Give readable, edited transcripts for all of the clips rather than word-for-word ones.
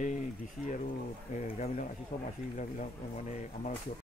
এই ডিসি আৰু এইবিলাক আছে সব আছে এইবিলাক মানে আমাৰ ওচৰত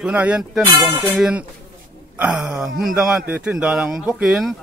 tuna yan ten bong tengin mundangan te tin dalang bokin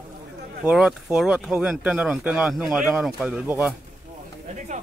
forward hoven ten aron tenga nunga dangaron kalbel boka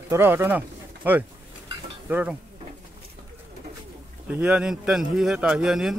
tora hoi tora dong hianin ten hi heta hianin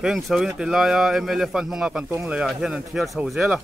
keng sawin tilaya MLF fan hunga kan kong laya hianan thiar sauzela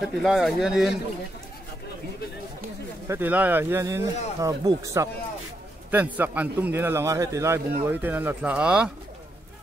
hetilaya hianin buk sak ten sak antum dina langa hetilai bungroi ten an latla a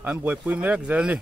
an boi pui mek zel ni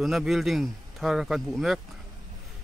tuna building thar kan bu mek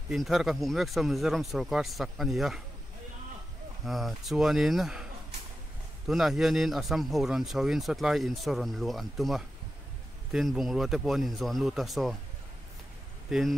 in thar kan bu mek som Mizoram sarkar sak ania chuanin tuna hianin Assam horon chawin satlai in soron lo antuma tin bungro te pon in zon lu ta so tin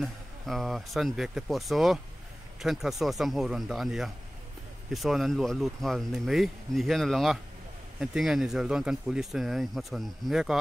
sunbek te po so thren kha so sam horon da ania ti son an lu alut ngal ni mei ni hian alanga entinga ni zeldon kan police te nei ma chon meka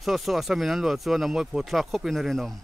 so asamin an lo chuan a moi photla khop in renom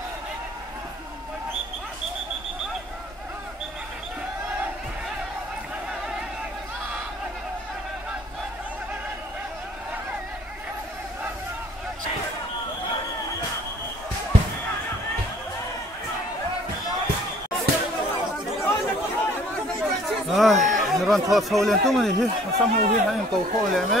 ron tho chho len tu mani hi Assam ho hi han ko kho le me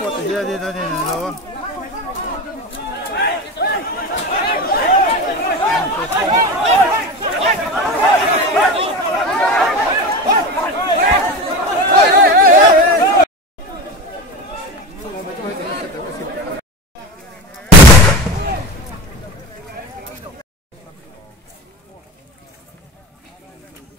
ko te hi di da ni no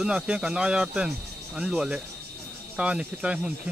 tuna khian kan ayar ten an lu le ta ni khitlai mun khi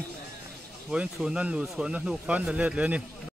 voin chunan lu chuan na nu khan la let le ni